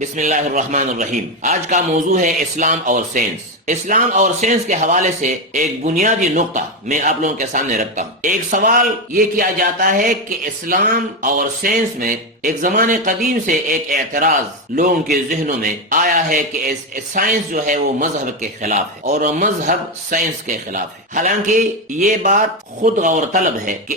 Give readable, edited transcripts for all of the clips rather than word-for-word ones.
بسم اللہ الرحمن الرحیم۔ آج کا موضوع ہے اسلام اور سائنس۔ اسلام اور سائنس کے حوالے سے ایک بنیادی نقطہ میں آپ لوگوں کے سامنے رکھتا ہوں۔ ایک سوال یہ کیا جاتا ہے کہ اسلام اور سائنس میں ایک زمانے قدیم سے ایک اعتراض لوگوں کے ذہنوں میں آیا ہے کہ سائنس جو ہے وہ مذہب کے خلاف ہے اور مذہب سائنس کے خلاف ہے۔ حالانکہ یہ بات خود غور طلب ہے کہ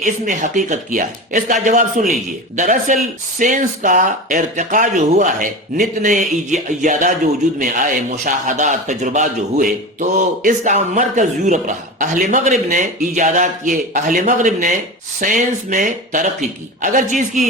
اس میں حقیقت کیا ہے۔ اس کا جواب سن لیجئے۔ دراصل سائنس کا ارتقاء جو ہوا ہے، نت نئے ایجادات جو وجود میں آئے، مشاہدات، تجربات جو ہوئے، تو اس کا مرکز یورپ رہا۔ اہل مغرب نے ایجادات کیے، اہل مغرب نے سائنس میں ترقی کی۔ اگر چیز کی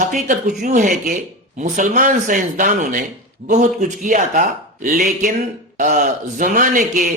حقیقت کچھ یوں ہے کہ مسلمان سائنسدانوں نے بہت کچھ کیا تھا، لیکن زمانے کے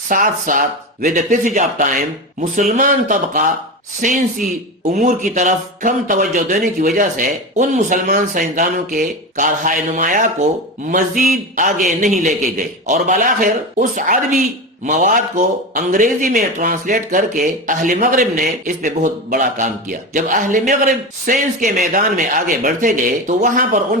ساتھ ساتھ with the passage of time مسلمان طبقہ سائنسی امور کی طرف کم توجہ دینے کی وجہ سے ان مسلمان سائنسدانوں کے کارہائے نمایاں کو مزید آگے نہیں لے کے گئے، اور بالآخر اس عربی مواد کو انگریزی میں ٹرانسلیٹ کر کے اہل مغرب نے اس پہ بہت بڑا کام کیا۔ جب اہل مغرب سائنس کے میدان میں آگے بڑھتے گئے تو وہاں پر ان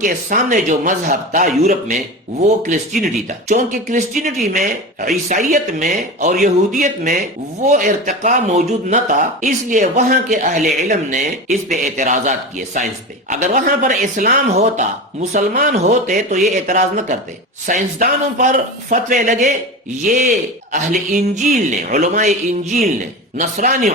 کے سامنے جو مذہب تھا یورپ میں وہ کرسچینٹی تھا۔ چونکہ کرسچینٹی میں، عیسائیت میں اور یہودیت میں وہ ارتقاء موجود نہ تھا، اس لیے وہاں کے اہل علم نے اس پہ اعتراضات کیے سائنس پہ۔ اگر وہاں پر اسلام ہوتا، مسلمان ہوتے تو یہ اعتراض نہ کرتے۔ سائنسدانوں پر فتوے لگے، یہ اہل انجیل نے، علماء انجیل نے، نصرانی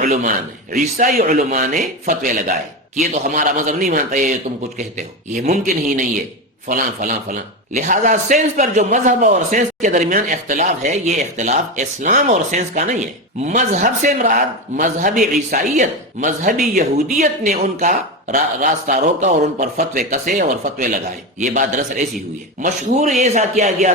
علماء نے، عیسائی علماء نے فتوے لگائے کہ یہ تو ہمارا مذہب نہیں مانتا، یہ تم کچھ کہتے ہو، یہ ممکن ہی نہیں ہے، فلاں فلاں فلاں۔ لہذا سائنس پر جو مذہب اور سائنس کے درمیان اختلاف ہے، یہ اختلاف اسلام اور سائنس کا نہیں ہے۔ مذہب سے مراد مذہبی عیسائیت، مذہبی یہودیت نے ان کا راستہ روکا اور ان پر فتوے کسے اور فتوے لگائے۔ یہ بات دراصل ایسی ہوئی ہے۔ مشہور ایسا کیا گیا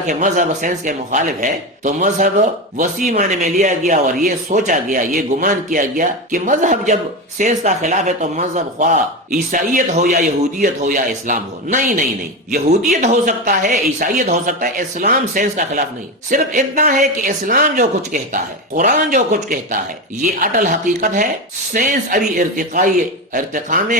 کہ مذہب سائنس کے مخالف ہے، تو مذہب وسیع معنی میں لیا گیا اور یہ سوچا گیا، یہ گمان کیا گیا کہ مذہب جب سائنس کا خلاف ہے تو مذہب خواہ عیسائیت ہو یا یہودیت ہو یا اسلام ہو۔ نہیں نہیں نہیں، یہودیت ہو سکتا ہے، عیسائیت ہو سکتا ہے، اسلام سائنس کا خلاف نہیں۔ صرف اتنا ہے کہ اسلام جو کچھ کہتا ہے، قرآن جو کچھ کہتا ہے، یہ اٹل حقیقت ہے۔ سائنس ابھی ارتقاء میں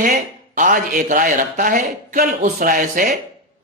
ہے، آج ایک رائے رکھتا ہے، کل اس رائے سے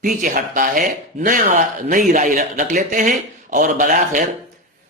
پیچھے ہٹتا ہے، نئی رائے رکھ لیتے ہیں، اور بالآخر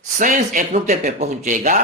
سائنس ایک نقطے پہ پہنچے گا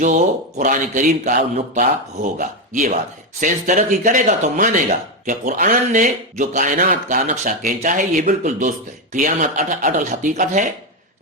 جو قرآن کریم کا نقطہ ہوگا۔ یہ بات ہے، سائنس ترقی کرے گا تو مانے گا کہ قرآن نے جو کائنات کا نقشہ کھینچا ہے یہ بالکل درست ہے، قیامت اٹل حقیقت ہے،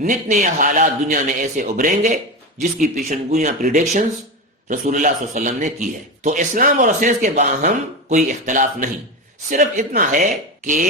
نت نئے حالات دنیا میں ایسے ابھریں گے جس کی پیشن گوئیاں پریڈکشنز رسول اللہ صلی اللہ علیہ وسلم نے کی ہے۔ تو اسلام اور سائنس کے باہم کوئی اختلاف نہیں، صرف اتنا ہے کہ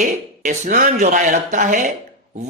اسلام جو رائے رکھتا ہے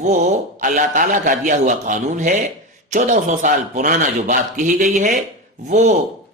وہ اللہ تعالیٰ کا دیا ہوا قانون ہے۔ 1400 سال پرانا جو بات کہی گئی ہے وہ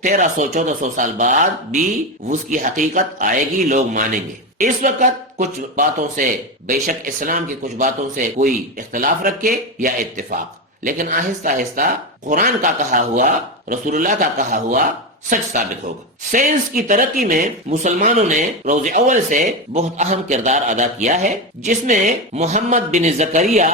1300-1400 سال بعد بھی اس کی حقیقت آئے گی، لوگ مانیں گے۔ اس وقت کچھ باتوں سے، بے شک اسلام کی کچھ باتوں سے کوئی اختلاف رکھے یا اتفاق، لیکن آہستہ آہستہ قرآن کا کہا ہوا، رسول اللہ کا کہا ہوا سچ ثابت ہوگا۔ سائنس کی ترقی میں مسلمانوں نے روز اول سے بہت اہم کردار ادا کیا ہے، جس میں محمد بن زکریا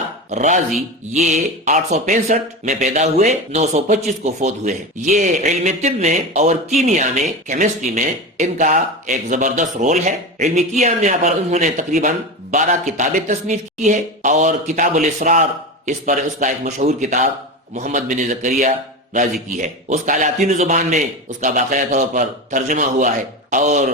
رازی یہ 865 میں پیدا ہوئے، 925 کو فوت ہوئے ہیں۔ یہ علم طب میں اور کیمیا میں، کیمسٹری میں ان کا ایک زبردست رول ہے۔ علم کیمیا پر انہوں نے تقریباً 12 کتابیں تصنیف کی ہے، اور کتاب الاسرار اس پر اس کا ایک مشہور کتاب محمد بن زکریا رازی کی ہے، اس کا لاطینی زبان میں اس کا باقاعدہ طور پر ترجمہ ہوا ہے، اور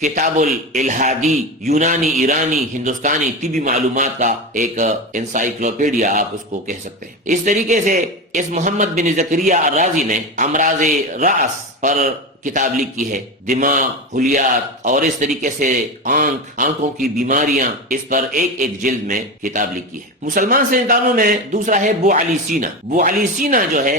کتاب الالحادی یونانی، ایرانی، ہندوستانی طبی معلومات کا ایک انسائکلوپیڈیا آپ اس کو کہہ سکتے ہیں۔ اس طریقے سے اس محمد بن زکریا رازی نے امراض رأس پر کتاب لکھی ہے، دماغ، حلیات، اور اس طریقے سے آنکھوں کی بیماریاں، اس پر ایک ایک جلد میں کتاب لکھی ہے۔ مسلمان سائنسدانوں میں دوسرا ہے ابو علی سینا۔ ابو علی سینا جو ہے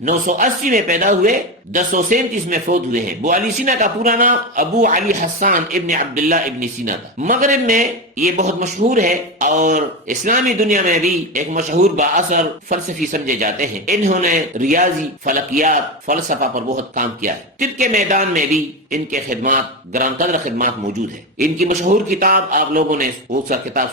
980 میں پیدا ہوئے، 1037 میں فوت ہوئے ہیں۔ ابو علی سینا کا پورا نام ابو علی حسان ابن عبداللہ ابن سینا تھا۔ مغرب میں یہ بہت مشہور ہے اور اسلامی دنیا میں بھی ایک مشہور با اثر فلسفی سمجھے جاتے ہیں۔ انہوں نے ریاضی، فلکیات، فلسفہ پر بہت کام کیا ہے۔ طب کے میدان میں بھی ان کے خدمات، گران قدر خدمات موجود ہیں۔ ان کی مشہور کتاب آپ لوگوں نے اس کا کتاب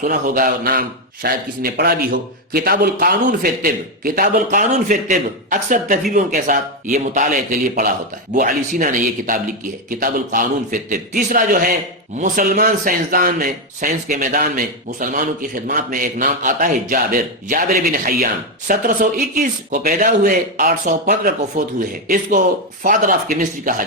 سنا ہوگا، نام شاید کسی نے پڑھا بھی ہو، کتاب القانون فی الطب، کتاب القانون فی الطب اکثر طبیبوں کے ساتھ یہ مطالعے کے لیے پڑھا ہوتا ہے۔ ابو علی سینا نے یہ کتاب لکھی ہے، کتاب القانون فی الطب۔ تیسرا جو ہے مسلمان سائنسدان میں، سائنس کے میدان میں مسلمانوں کی خدمات میں ایک نام آتا ہے جابر بن حیان۔ 1721 کو پیدا ہوئے، 815 کو فوت ہوئے ہیں۔ اس کو فادر آف کیمسٹری کہا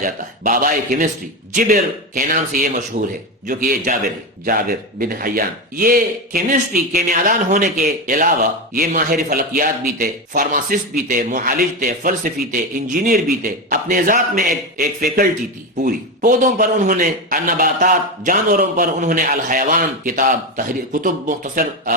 جاتا ہے، بابائے کیمسٹری۔ جبر کے نام سے یہ مشہور ہے، جو کہ یہ جابر بن حیان۔ یہ کیمسٹری کے میدان ہونے کے علاوہ یہ ماہر فلکیات بھی تھے، فارماسسٹ بھی تھے، معالج تھے، فلسفی تھے، انجینئر بھی تھے۔ اپنے ذات میں ایک فیکلٹی تھی پوری۔ پودوں پر انہوں نے، النباتات، جانوروں پر انہوں نے الحیوان کتب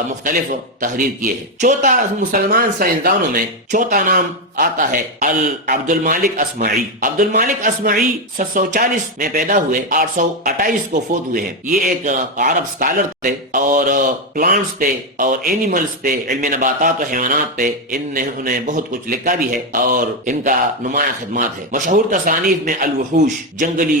مختلف تحریر کیے ہیں۔ چوتھا مسلمان سائنسدانوں میں چوتھا نام آتا ہے عبد المالک اصمعی۔ عبد المالک اصمعی 740 میں پیدا ہوئے، 828 کو فوت ہوئے ہیں۔ یہ ایک عرب سکالر تھے اور پلانٹس پہ اور اینیملز پہ، علم نباتات و حیوانات پہ انہوں نے بہت کچھ لکھا بھی ہے اور ان کا نمایاں خدمات ہے۔ مشہور تصانیف میں الوحوش، جنگلی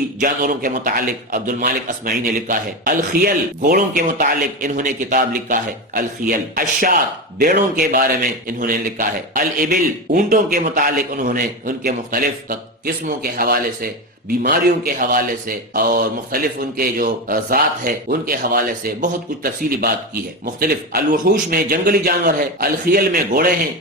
جانوروں کے متعلق عبد المالک اصمعی نے لکھا ہے۔ الخیل، گھوڑوں کے متعلق انہوں نے کتاب لکھا ہے، الخیل۔ الشات، بیڑوں کے بارے میں انہوں نے لکھا ہے۔ الابل، اونٹوں کے متعلق انہوں نے ان کے مختلف قسموں کے حوالے سے، بیماریوں کے حوالے سے اور مختلف ان کے جو ذات ہے ان کے حوالے سے بہت کچھ تفصیلی بات کی ہے۔ مختلف الوحوش میں جنگلی جانور ہے، الخیل میں گھوڑے ہیں،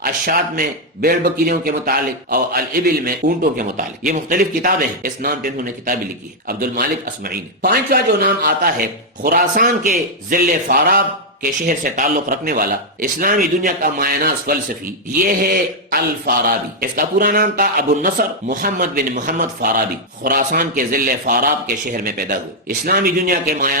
الشات میں بیڑ بکریوں کے متعلق اور الابل میں اونٹوں کے متعلق۔ یہ مختلف کتابیں ہیں، اس نام پہ انہوں نے کتابیں لکھی ہے عبد المالک اصمعی نے۔ پانچواں جو نام آتا ہے خراسان کے ضلع فاراب کے شہر سے تعلق رکھنے والا اسلامی دنیا کا مایہ ناز فلسفی، یہ ہے الفارابی۔ اس کا پورا نام تھا ابو النصر محمد بن محمد فارابی۔ خراسان کے ضلع فاراب کے شہر میں پیدا ہوئے، اسلامی دنیا کے مایہ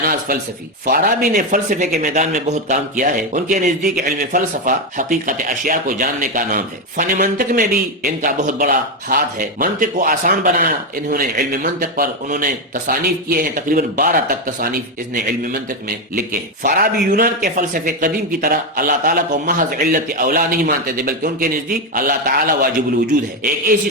ناز فلسفی۔ فارابی نے فلسفے کے میدان میں بہت کام کیا ہے۔ ان کے نزدیک علم فلسفہ حقیقت اشیاء کو جاننے کا نام ہے۔ فن منطق میں بھی ان کا بہت بڑا ہاتھ ہے، منطق کو آسان بنایا انہوں نے۔ علم منطق پر انہوں نے تصانیف کیے ہیں، تقریباً 12 تک تصانیف اس نے علم منطق میں لکھے ہیں۔ فارابی یونان کے فلسفے قدیم کی طرح اللہ تعالیٰ کو محض علت اولا نہیں مانتے تھے، بلکہ ان کے نزدیک اللہ تعالیٰ واجب الوجود ہے، ایک ایسی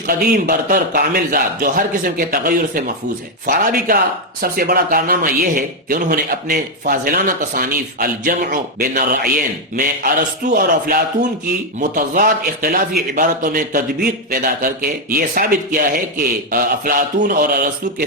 قدیم برتر کامل ذات جو ہر قسم کے تغیر سے محفوظ ہے۔ فارابی کا سب سے بڑا کارنامہ یہ ہے کہ انہوں نے اپنے فاضلانہ تصانیف الجمع بین الرأیین میں ارسطو اور افلاطون کی متضاد اختلافی عبارتوں میں تطبیق پیدا کر کے یہ ثابت کیا ہے کہ افلاطون اور ارسطو کے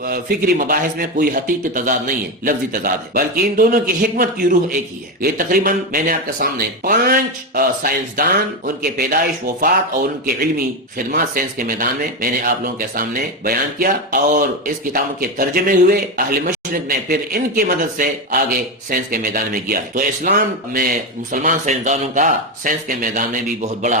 فکری مباحث میں کوئی حقیقی تضاد نہیں ہے، لفظی تضاد ہے، بلکہ ان دونوں کی حکمت کی روح ایک ہی ہے۔ یہ تقریباً میں نے آپ کے سامنے 5 سائنسدان، ان کے پیدائش، وفات اور ان کے علمی خدمات سائنس کے میدان میں نے آپ لوگوں کے سامنے بیان کیا، اور اس کتابوں کے ترجمے ہوئے۔ اہل مشرق نے پھر ان کی مدد سے آگے سائنس کے میدان میں گیا ہے۔ تو اسلام میں مسلمان سائنسدانوں کا سائنس کے میدان میں بھی بہت بڑا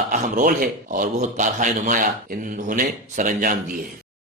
اہم رول ہے اور بہت کارہائے نمایاں انہوں نے سر انجام دیے ہیں۔